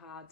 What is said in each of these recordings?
had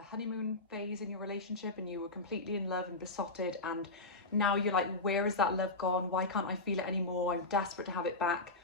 a honeymoon phase in your relationship and you were completely in love and besotted, and now you're like, where is that love gone? Why can't I feel it anymore? I'm desperate to have it back.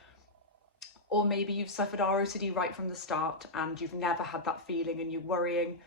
Or maybe you've suffered ROCD right from the start and you've never had that feeling and you're worrying,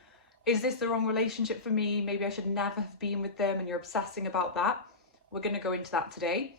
is this the wrong relationship for me? Maybe I should never have been with them, and you're obsessing about that. We're going to go into that today.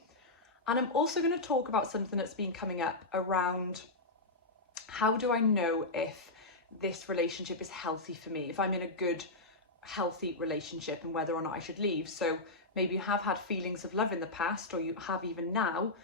And I'm also going to talk about something that's been coming up around how do I know if this relationship is healthy for me, if I'm in a good, healthy relationship, and whether or not I should leave. So maybe you have had feelings of love in the past, or you have even now,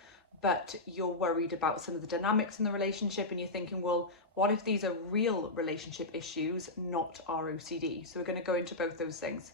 but you're worried about some of the dynamics in the relationship and you're thinking, well, what if these are real relationship issues, not ROCD? So we're going to go into both those things.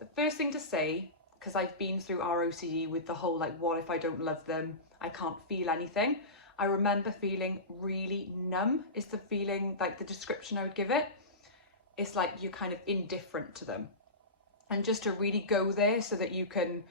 The first thing to say, because I've been through ROCD with the whole like, what if I don't love them? I can't feel anything. I remember feeling really numb is the feeling, like the description I would give it. It's like you're kind of indifferent to them. And just to really go there so that you can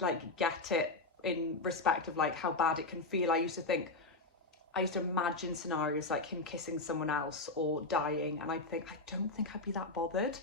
like get it in respect of like how bad it can feel. I used to imagine scenarios like him kissing someone else or dying, and I'd think, I don't think I'd be that bothered.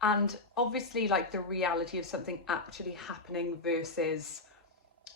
And obviously like the reality of something actually happening versus,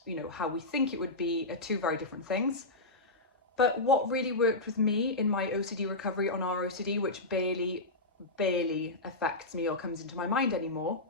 you know, how we think it would be are two very different things. But what really worked with me in my OCD recovery on ROCD, which barely affects me or comes into my mind anymore,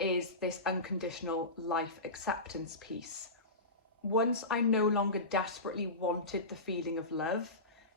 is this unconditional life acceptance piece. Once I no longer desperately wanted the feeling of love,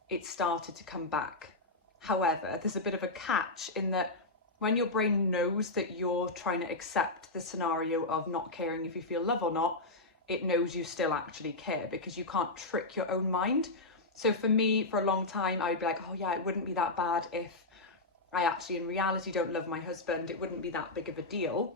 it started to come back. However, there's a bit of a catch in that when your brain knows that you're trying to accept the scenario of not caring if you feel love or not, it knows you still actually care, because you can't trick your own mind. So for me, for a long time, I would be like, oh yeah, it wouldn't be that bad if I actually in reality don't love my husband. It wouldn't be that big of a deal.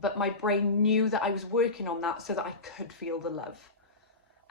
But my brain knew that I was working on that so that I could feel the love.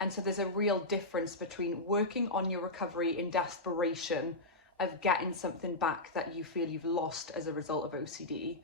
And so there's a real difference between working on your recovery in desperation of getting something back that you feel you've lost as a result of OCD,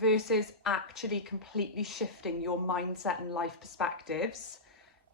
versus actually completely shifting your mindset and life perspectives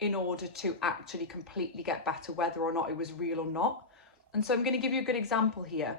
in order to actually completely get better, whether or not it was real or not. And so I'm going to give you a good example here.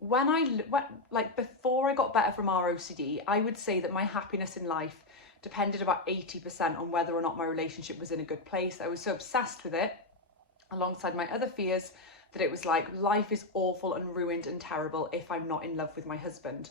Before I got better from ROCD, I would say that my happiness in life depended about 80% on whether or not my relationship was in a good place. I was so obsessed with it, alongside my other fears, that it was like, life is awful and ruined and terrible if I'm not in love with my husband.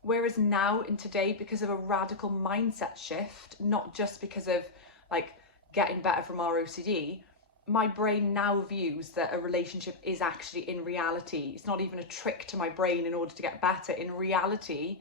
Whereas now in today, because of a radical mindset shift, not just because of like getting better from ROCD, my brain now views that a relationship is actually in reality. It's not even a trick to my brain in order to get better. In reality,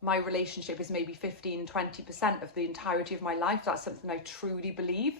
my relationship is maybe 15-20% of the entirety of my life. That's something I truly believe.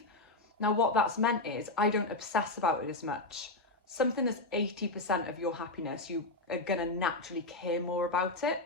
Now, what that's meant is I don't obsess about it as much. Something that's 80% of your happiness, you are gonna naturally care more about it.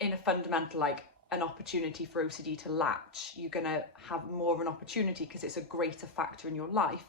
In a fundamental, like an opportunity for OCD to latch, you're gonna have more of an opportunity because it's a greater factor in your life.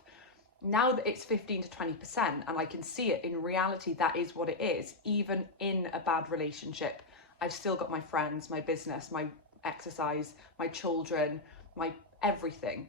Now that it's 15-20%, and I can see it in reality, that is what it is. Even in a bad relationship, I've still got my friends, my business, my exercise, my children, my everything.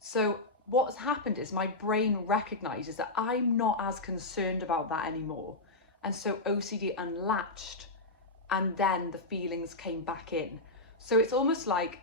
So what's happened is my brain recognizes that I'm not as concerned about that anymore. And so OCD unlatched, and then the feelings came back in. So it's almost like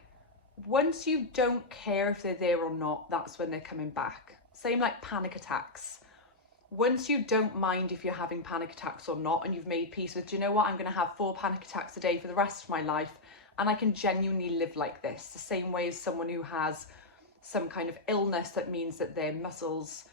once you don't care if they're there or not, that's when they're coming back. Same like panic attacks. Once you don't mind if you're having panic attacks or not, and you've made peace with, do you know what, I'm going to have 4 panic attacks a day for the rest of my life, and I can genuinely live like this. The same way as someone who has some kind of illness that means that their muscles,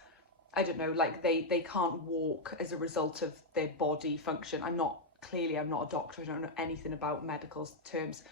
I don't know, like they can't walk as a result of their body function. I'm not a doctor, I don't know anything about medical terms.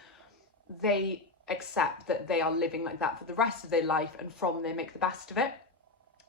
They accept that they are living like that for the rest of their life, and from there make the best of it.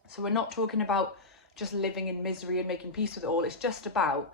So we're not talking about just living in misery and making peace with it all. It's just about,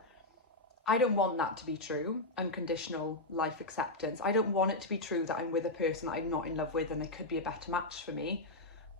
I don't want that to be true, unconditional life acceptance. I don't want it to be true that I'm with a person that I'm not in love with and they could be a better match for me.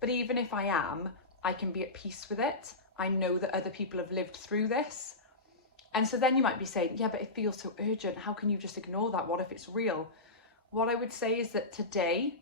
But even if I am, I can be at peace with it. I know that other people have lived through this. And so then you might be saying, yeah, but it feels so urgent. How can you just ignore that? What if it's real? What I would say is that today,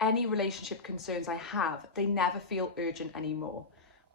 any relationship concerns I have, they never feel urgent anymore.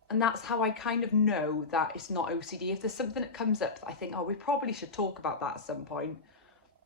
And that's how I kind of know that it's not OCD. If there's something that comes up that I think, oh, we probably should talk about that at some point,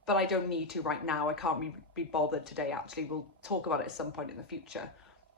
but I don't need to right now, I can't be bothered today, actually, we'll talk about it at some point in the future.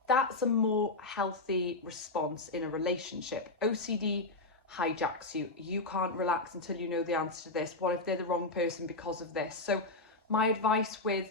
That's a more healthy response in a relationship. OCD hijacks you. You can't relax until you know the answer to this. What if they're the wrong person because of this? So my advice with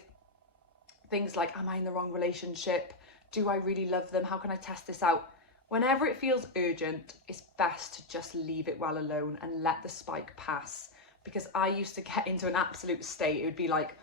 things like, am I in the wrong relationship? Do I really love them? How can I test this out? Whenever it feels urgent, it's best to just leave it well alone and let the spike pass. Because I used to get into an absolute state. It would be like,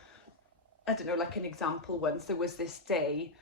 I don't know, like an example once, there was this day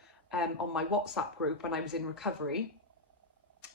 on my WhatsApp group when I was in recovery,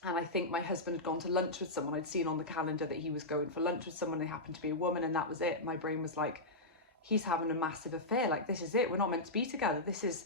and I think my husband had gone to lunch with someone. I'd seen on the calendar that he was going for lunch with someone. They happened to be a woman, and that was it. My brain was like, he's having a massive affair. Like, this is it. We're not meant to be together. This is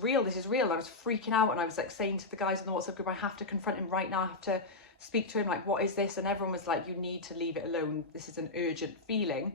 real. This is real. And I was freaking out, and I was like saying to the guys in the WhatsApp group, I have to confront him right now. I have to speak to him. Like, what is this? And everyone was like, you need to leave it alone. This is an urgent feeling.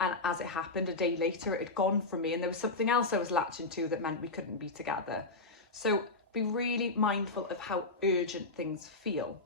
And as it happened, a day later, it had gone from me, and there was something else I was latching to that meant we couldn't be together. So be really mindful of how urgent things feel.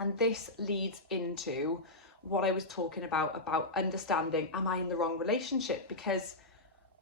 And this leads into what I was talking about understanding, am I in the wrong relationship? Because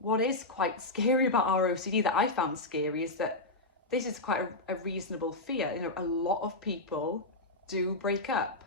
what is quite scary about our OCD, that I found scary, is that this is quite a reasonable fear. You know, a lot of people do break up.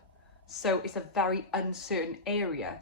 So it's a very uncertain area.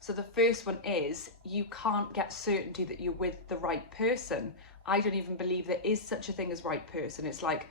So the first one is, you can't get certainty that you're with the right person. I don't even believe there is such a thing as right person. It's like,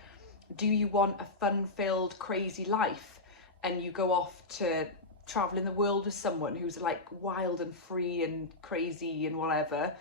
do you want a fun-filled, crazy life, and you go off to travel in the world with someone who's like wild and free and crazy and whatever,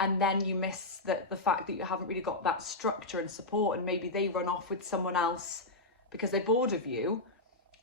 and then you miss the fact that you haven't really got that structure and support, and maybe they run off with someone else because they're bored of you?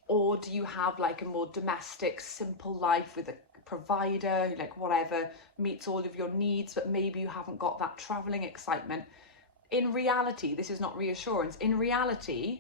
Or do you have like a more domestic, simple life with a provider who, like, whatever, meets all of your needs, but maybe you haven't got that traveling excitement? In reality, this is not reassurance. In reality,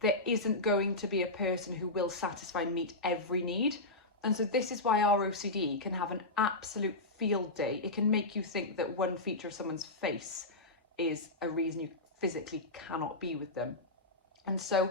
there isn't going to be a person who will satisfy and meet every need. And so this is why our OCD can have an absolute field day. It can make you think that one feature of someone's face is a reason you physically cannot be with them. And so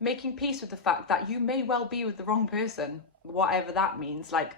making peace with the fact that you may well be with the wrong person, whatever that means, like,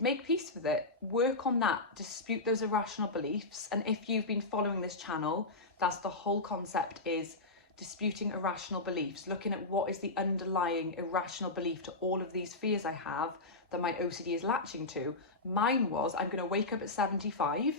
make peace with it, work on that, dispute those irrational beliefs. And if you've been following this channel, that's the whole concept, is disputing irrational beliefs, looking at what is the underlying irrational belief to all of these fears I have that my OCD is latching to. Mine was, I'm going to wake up at 75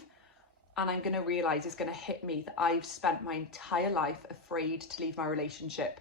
and I'm going to realise it's going to hit me that I've spent my entire life afraid to leave my relationship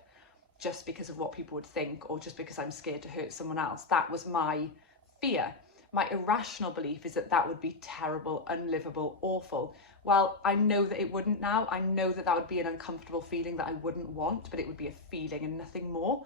just because of what people would think, or just because I'm scared to hurt someone else. That was my fear. My irrational belief is that that would be terrible, unlivable, awful. Well, I know that it wouldn't now. I know that that would be an uncomfortable feeling that I wouldn't want, but it would be a feeling and nothing more.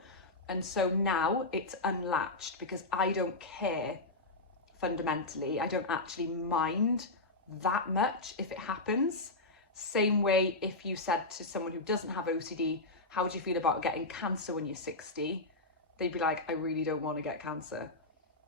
And so now it's unlatched, because I don't care fundamentally. I don't actually mind that much if it happens. Same way if you said to someone who doesn't have OCD, how would you feel about getting cancer when you're 60? They'd be like, I really don't want to get cancer.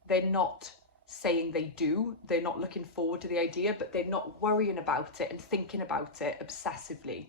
They're not saying they do. They're not looking forward to the idea, but they're not worrying about it and thinking about it obsessively.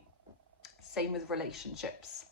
Same with relationships.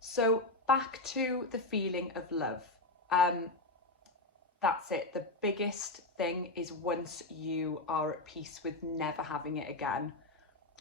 So back to the feeling of love. That's it. The biggest thing is, once you are at peace with never having it again,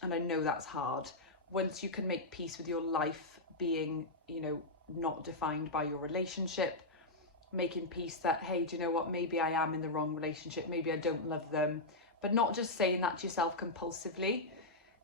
and I know that's hard, once you can make peace with your life being, you know, not defined by your relationship, making peace that, hey, do you know what, maybe I am in the wrong relationship, maybe I don't love them, but not just saying that to yourself compulsively,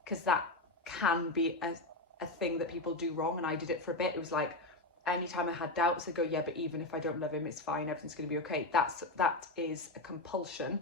because that can be a thing that people do wrong, and I did it for a bit. It was like, anytime I had doubts, I'd go, yeah, but even if I don't love him, it's fine, everything's going to be okay. That is a compulsion.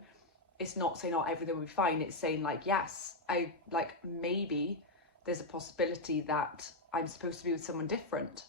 It's not saying, oh, everything will be fine. It's saying, like, yes, maybe there's a possibility that I'm supposed to be with someone different,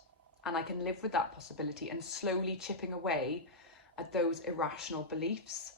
and I can live with that possibility, and slowly chipping away at those irrational beliefs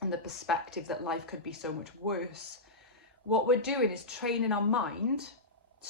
and the perspective that life could be so much worse. What we're doing is training our mind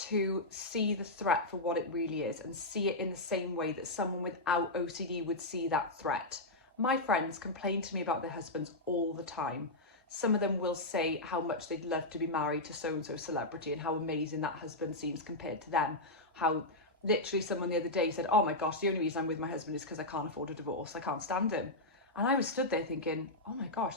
to see the threat for what it really is, and see it in the same way that someone without OCD would see that threat. My friends complain to me about their husbands all the time. Some of them will say how much they'd love to be married to so-and-so celebrity and how amazing that husband seems compared to them, how literally someone the other day said, oh my gosh, the only reason I'm with my husband is because I can't afford a divorce. I can't stand him. And I was stood there thinking, oh my gosh,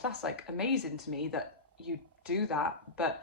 that's like amazing to me that you do that. But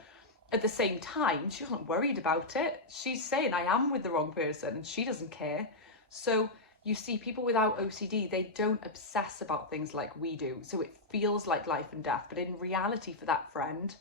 at the same time, she wasn't worried about it. She's saying I am with the wrong person and she doesn't care. So you see, people without OCD, they don't obsess about things like we do. So it feels like life and death. But in reality, for that friend,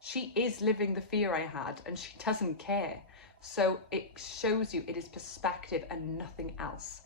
she is living the fear I had and she doesn't care. So it shows you it is perspective and nothing else.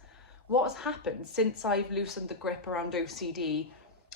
What has happened since I've loosened the grip around OCD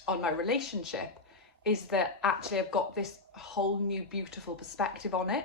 on my relationship is that actually I've got this whole new beautiful perspective on it.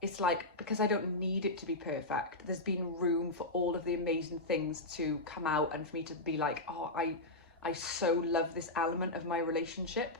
It's like, because I don't need it to be perfect, there's been room for all of the amazing things to come out and for me to be like, oh, I so love this element of my relationship,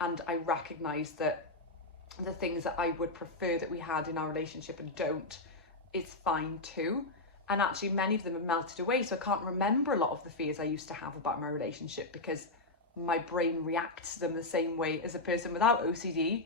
and I recognise that the things that I would prefer that we had in our relationship and don't, it's fine too. And actually many of them have melted away, so I can't remember a lot of the fears I used to have about my relationship because my brain reacts to them the same way as a person without OCD.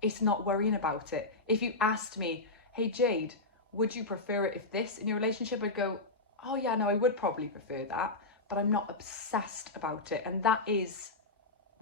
It's not worrying about it. If you asked me, hey Jade, would you prefer it if this in your relationship? I'd go, oh yeah, no, I would probably prefer that, but I'm not obsessed about it. And that is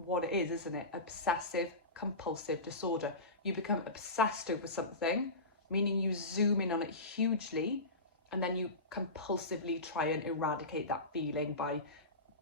what it is, isn't it? Obsessive compulsive disorder. You become obsessed over something, meaning you zoom in on it hugely, and then you compulsively try and eradicate that feeling by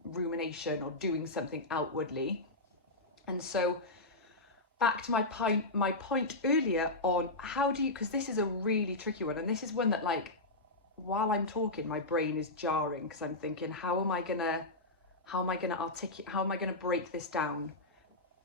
rumination or doing something outwardly. And so back to my point earlier on how do you, because this is a really tricky one, and this is one that, like, while I'm talking, my brain is jarring because I'm thinking, how am I gonna articulate, how am I gonna break this down?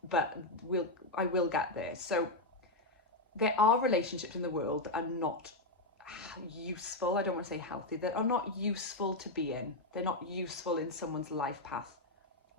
But I will get there. So there are relationships in the world that are not useful. I don't want to say healthy, that are not useful to be in. They're not useful in someone's life path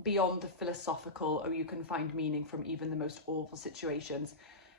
beyond the philosophical, or you can find meaning from even the most awful situations.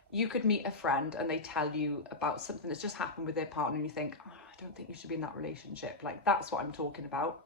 You could meet a friend and they tell you about something that's just happened with their partner and you think, oh, I don't think you should be in that relationship. Like, that's what I'm talking about.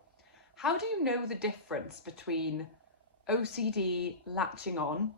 How do you know the difference between OCD latching on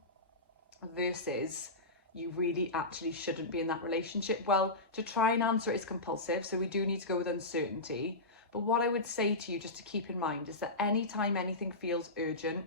versus you really actually shouldn't be in that relationship? Well, to try and answer it is compulsive, so we do need to go with uncertainty. But what I would say to you, just to keep in mind, is that anytime anything feels urgent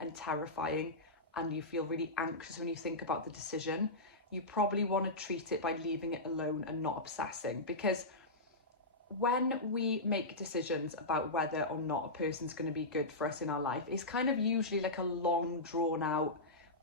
and terrifying and you feel really anxious when you think about the decision, you probably want to treat it by leaving it alone and not obsessing. Because when we make decisions about whether or not a person's going to be good for us in our life, it's kind of usually like a long drawn out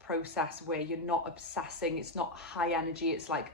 process where you're not obsessing. It's not high energy. It's like,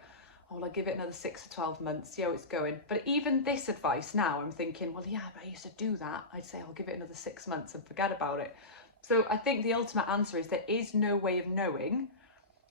oh, I'll give it another 6 to 12 months, see how it's going. But even this advice now, I'm thinking, well, yeah, but I used to do that. I'd say I'll give it another 6 months and forget about it. So I think the ultimate answer is there is no way of knowing.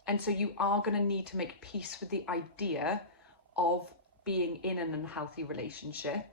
And so you are going to need to make peace with the idea of being in an unhealthy relationship.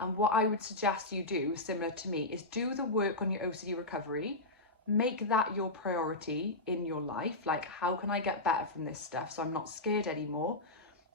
And what I would suggest you do, similar to me, is do the work on your OCD recovery. Make that your priority in your life. Like, how can I get better from this stuff so I'm not scared anymore?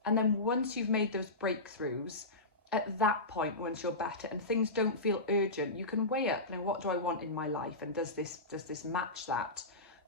And then once you've made those breakthroughs, at that point, once you're better and things don't feel urgent, you can weigh up, like, what do I want in my life? And does this match that?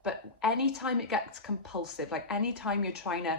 But anytime it gets compulsive, like anytime you're trying to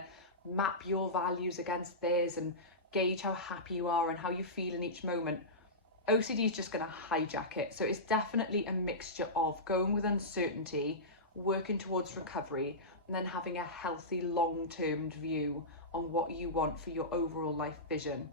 map your values against theirs and gauge how happy you are and how you feel in each moment, OCD is just going to hijack it. So it's definitely a mixture of going with uncertainty, working towards recovery, and then having a healthy long-term view on what you want for your overall life vision.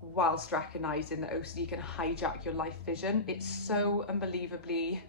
Whilst recognising that OCD can hijack your life vision, it's so unbelievably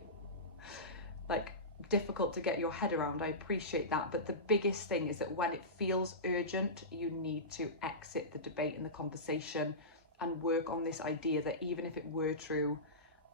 difficult to get your head around. I appreciate that, but the biggest thing is that when it feels urgent, you need to exit the debate and the conversation and work on this idea that even if it were true,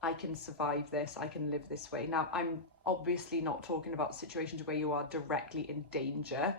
I can survive this, I can live this way. Now, I'm obviously not talking about situations where you are directly in danger.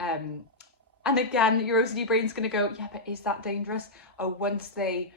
And again, your OCD brain's going to go, yeah, but is that dangerous? Or once they,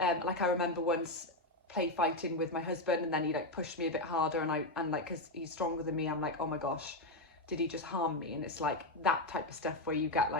I remember once play fighting with my husband, and then he pushed me a bit harder, and because he's stronger than me, I'm like, oh my gosh, did he just harm me? And it's like that type of stuff where you get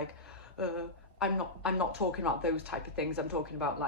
I'm not talking about those type of things. I'm talking about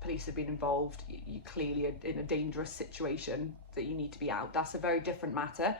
police have been involved. You clearly are in a dangerous situation that you need to be out. That's a very different matter.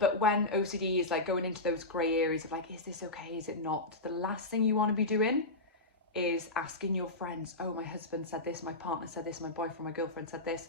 But when OCD is going into those grey areas of is this okay, is it not? The last thing you want to be doing is asking your friends, oh, my husband said this, my partner said this, my boyfriend, my girlfriend said this,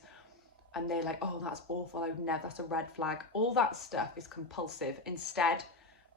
and they're like, oh, that's awful, I would never, that's a red flag. All that stuff is compulsive. Instead,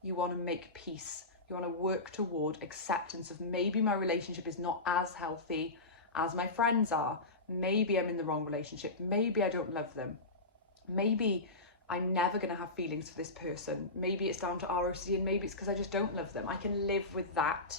you want to make peace. You want to work toward acceptance of, maybe my relationship is not as healthy as my friends are. Maybe I'm in the wrong relationship. Maybe I don't love them. Maybe I'm never going to have feelings for this person. Maybe it's down to ROCD, and maybe it's because I just don't love them. I can live with that.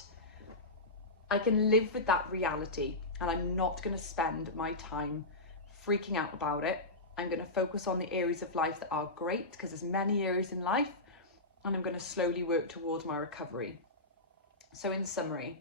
I can live with that reality, and I'm not going to spend my time freaking out about it. I'm going to focus on the areas of life that are great, because there's many areas in life, and I'm going to slowly work towards my recovery. So in summary,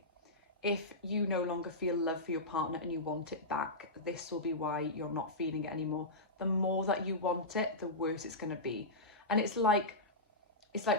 if you no longer feel love for your partner and you want it back, this will be why you're not feeling it anymore. The more that you want it, the worse it's going to be. And it's like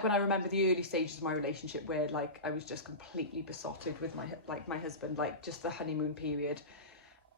when I remember the early stages of my relationship, where like I was just completely besotted with my husband, like just the honeymoon period.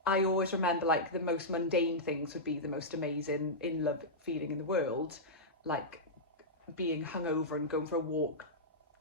I always remember like the most mundane things would be the most amazing in love feeling in the world, like being hungover and going for a walk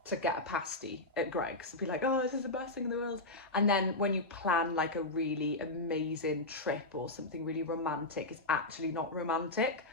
to get a pasty at Greg's. I'd be like, oh, this is the best thing in the world. And then when you plan like a really amazing trip or something really romantic, it's actually not romantic.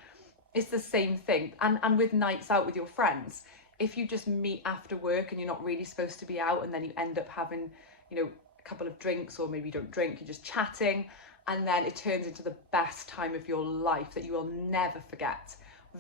It's the same thing. And with nights out with your friends, if you just meet after work and you're not really supposed to be out, and then you end up having, you know, a couple of drinks, or maybe you don't drink, you're just chatting, and then it turns into the best time of your life that you will never forget,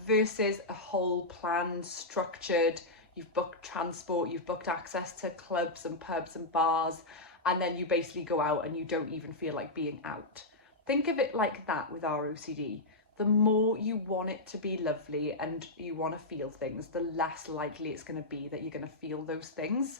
versus a whole planned, structured, you've booked transport, you've booked access to clubs and pubs and bars, and then you basically go out and you don't even feel like being out. Think of it like that with ROCD. The more you want it to be lovely and you want to feel things, the less likely it's going to be that you're going to feel those things.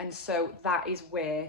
And so that is where,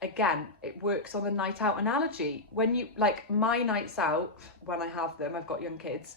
again, it works on the night out analogy. When you, like my nights out, when I have them, I've got young kids,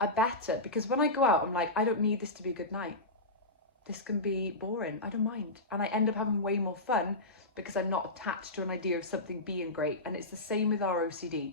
are better because when I go out, I'm like, I don't need this to be a good night. This can be boring, I don't mind. And I end up having way more fun because I'm not attached to an idea of something being great. And it's the same with ROCD.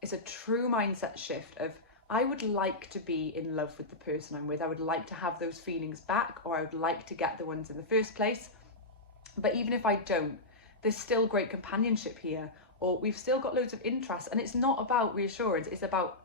It's a true mindset shift of, I would like to be in love with the person I'm with. I would like to have those feelings back, or I would like to get the ones in the first place. But even if I don't, there's still great companionship here, or we've still got loads of interest. And it's not about reassurance, it's about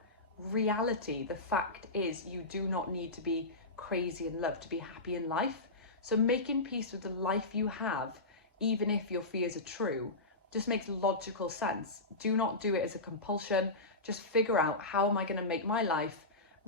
reality. The fact is, you do not need to be crazy in love to be happy in life. So making peace with the life you have, even if your fears are true, just makes logical sense. Do not do it as a compulsion. Just figure out, how am I going to make my life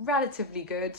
relatively good,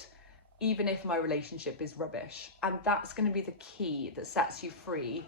even if my relationship is rubbish? And that's going to be the key that sets you free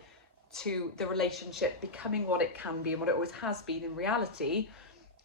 to the relationship becoming what it can be and what it always has been in reality,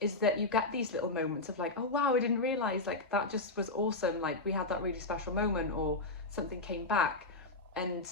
is that you get these little moments of like, oh wow, I didn't realize, like that just was awesome, like we had that really special moment, or something came back. And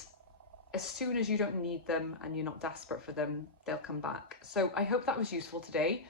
as soon as you don't need them and you're not desperate for them, they'll come back. So I hope that was useful today.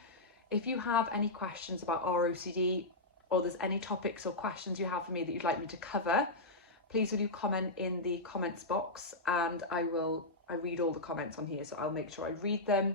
If you have any questions about ROCD, or there's any topics or questions you have for me that you'd like me to cover, please will you comment in the comments box, and I read all the comments on here, so I'll make sure I read them,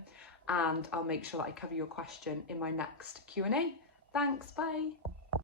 and I'll make sure that I cover your question in my next Q&A. Thanks, bye.